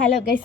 Hello guys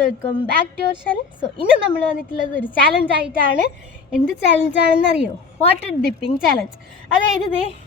welcome back to our channel. So ഇന്ന് നമ്മൾ വന്നിട്ടുള്ളത് ഒരു ചാലഞ്ച് ആയിട്ടാണ്. എന്ത് ചാലഞ്ചാണെന്ന് അറിയോ? Water dipping challenge. അതായത്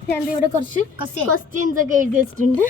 ഞാൻ ഇവിടെ കുറച്ച് ക്വസ്റ്റ്യൻസ് ഒക്കെ എഴുതി വെച്ചിട്ടുണ്ട്.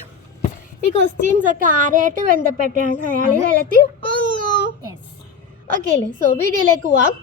ഈ ക്വസ്റ്റ്യൻസ് ഒക്കെ ആരായിട്ട് ബന്ധപ്പെട്ടാണ് അയാൾ ഈ വെള്ളത്തിൽ മുങ്ങും. ഓക്കെ അല്ലേ? സോ വീഡിയോയിലേക്ക് പോവാം.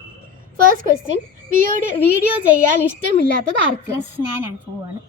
ഫസ്റ്റ് ക്വസ്റ്റ്യൻ, വീഡിയോ ചെയ്യാൻ ഇഷ്ടമില്ലാത്തത് ആർക്ക്? ഞാനാണ് പോവാണ്.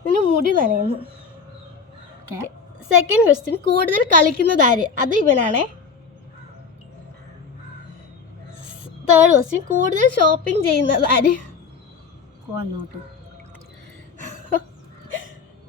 ഇതിന് മുടി നനയുന്നു. സെക്കൻഡ് ക്വസ്റ്റ്യൻ, കൂടുതൽ കളിക്കുന്നത് ആര്? അത് ഇവനാണേ. തേർഡ് ക്വസ്റ്റ്യൻ, കൂടുതൽ ഷോപ്പിംഗ് ചെയ്യുന്നത് ആര്?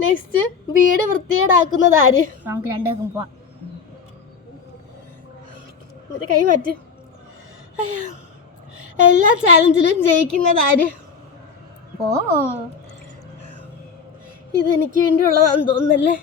നെക്സ്റ്റ്, വീട് വൃത്തികേടാക്കുന്നത് ആര്? നമുക്ക് രണ്ടുപേർക്കും പോവാം. എന്നിട്ട് കൈ മാറ്റ്. എല്ലാ ചാലഞ്ചിലും ജയിക്കുന്നത് ആര്? ഇതെനിക്ക് വേണ്ടിയുള്ളതാണെന്ന് തോന്നുന്നല്ലേ.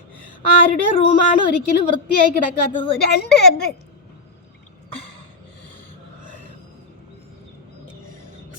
ആരുടെ റൂമാണ് ഒരിക്കലും വൃത്തിയായി കിടക്കാത്തത്? രണ്ടുപേരുടെ.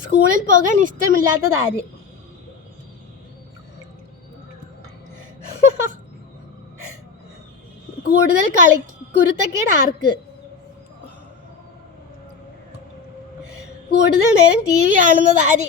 സ്കൂളിൽ പോകാൻ ഇഷ്ടമില്ലാത്തത് ആര്? കൂടുതൽ കുരുത്തക്കേട് ആർക്ക്? കൂടുതൽ നേരം ടി വി കാണുന്നത് ആര്?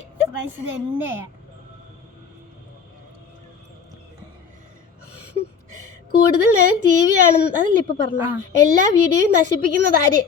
കൂടുതൽ നേരം ടി വി കാണുന്നത് അതല്ല ഇപ്പൊ പറഞ്ഞ. എല്ലാ വീഡിയോയും നശിപ്പിക്കുന്നത് ആര്?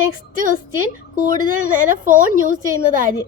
നെക്സ്റ്റ് ക്വസ്റ്റ്യൻ, കൂടുതൽ നേരം ഫോൺ യൂസ് ചെയ്യുന്നത് ആര്?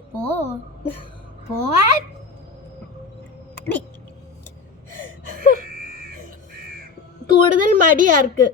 കൂടുതൽ മടി ആർക്ക്?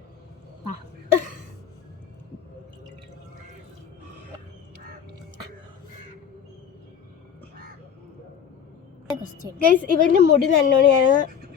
ഗൈസ്, ഇവന്റെ മുടി നന്നോട് ഞാൻ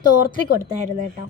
തോർത്തി കൊടുത്തായിരുന്നു കേട്ടോ.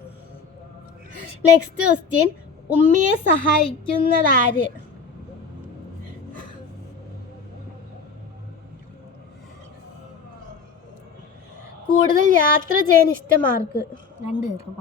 നെക്സ്റ്റ് ക്വസ്റ്റ്യൻ, ഉമ്മിയെ സഹായിക്കുന്നത് ആര്? കൂടുതൽ യാത്ര ചെയ്യാൻ ഇഷ്ടം ആർക്ക്? രണ്ടുപേർക്കും.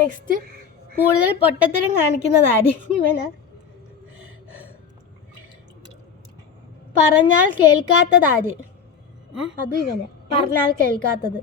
നെക്സ്റ്റ്, കൂടുതൽ പൊട്ടത്തരം കാണിക്കുന്നത് ആര്? ഇവനാ. പറഞ്ഞാൽ കേൾക്കാത്തത് ആര്? അത് ഇവനാ. പറഞ്ഞാൽ കേൾക്കാത്തത്.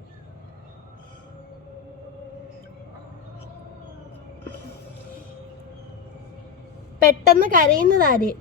പെട്ടെന്ന് കരയുന്നത് ആര്?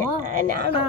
ഞാനാണോ?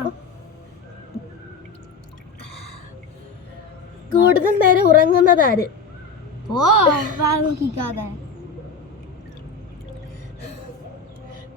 കൂടുതൽ നേരം ഉറങ്ങുന്നത് ആര്?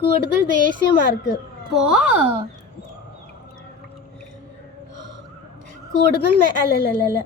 കൂടുതൽ ദേഷ്യമാർക്ക്? കൂടുതൽ അല്ലല്ല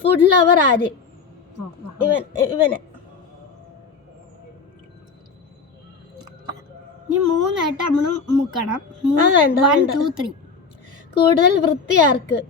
ഫുഡ് ലവർ ആര്? ഇവന്. മൂന്നായിട്ട് നമ്മള് മുക്കണം. കൂടുതൽ വൃത്തി ആർക്ക്?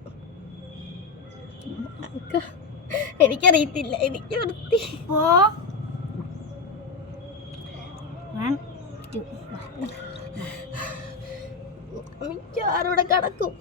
എനിക്കറിയത്തില്ല. എനിക്ക് വൃത്തി മിക്കവാറും കിടക്കും.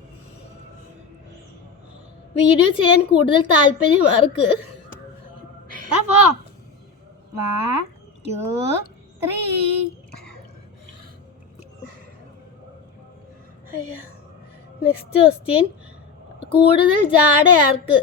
വീഡിയോ ചെയ്യാൻ കൂടുതൽ താല്പര്യം ആർക്ക്? നെക്സ്റ്റ് ക്വസ്റ്റ്യൻ, കൂടുതൽ ജാട ആർക്ക്?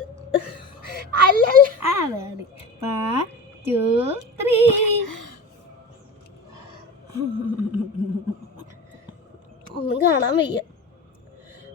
ഒന്നും കാണാൻ വയ്യ.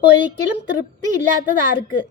ഒരിക്കലും തൃപ്തി ഇല്ലാത്തത് ആർക്ക്?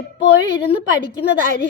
എപ്പോഴും ഇരുന്ന് പഠിക്കുന്നത് ആര്?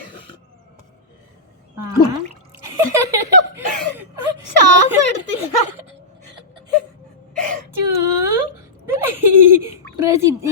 ശ്വാസം എടുത്തില്ല.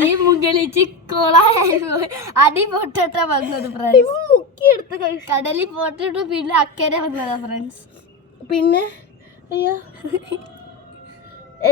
ഈ മുകളിച്ച് അടി പൊട്ടിട്ട വന്നത് മുക്കിയെടുത്ത് കടലിൽ പോട്ടിട്ട് പിന്നെ അക്കരെ വന്നതാ ഫ്രണ്ട്സ്. പിന്നെ അയ്യോ,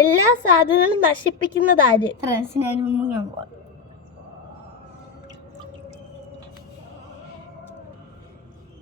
എല്ലാ സാധനങ്ങളും നശിപ്പിക്കുന്നത് ആര്? ഫ്രണ്ട്സ്, ഞാൻ മുങ്ങാൻ പോവാ.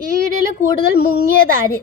ഈ വീഡിയോയില് കൂടുതൽ മുങ്ങിയത് ആര്?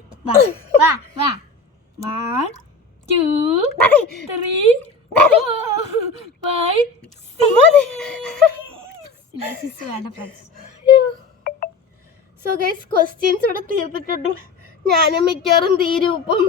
1 2 3 4 5 6 ഫിലോസിസ് വേണ്ട ഫ്രണ്ട്സ്. സോ ഗൈസ് ക്വസ്റ്റ്യൻസ് ഇവിടെ തീർത്തിട്ടുണ്ട്. ഞാനും മിക്കവാറും തീരും ഇപ്പം.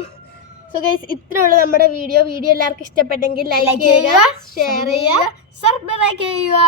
സോ ഗൈസ് ഇത്രയുള്ള നമ്മുടെ വീഡിയോ എല്ലാവർക്കും ഇഷ്ടപ്പെട്ടെങ്കിൽ ലൈക്ക് ചെയ്യുക, ഷെയർ ചെയ്യുക, സബ്സ്ക്രൈബ് ചെയ്യുക.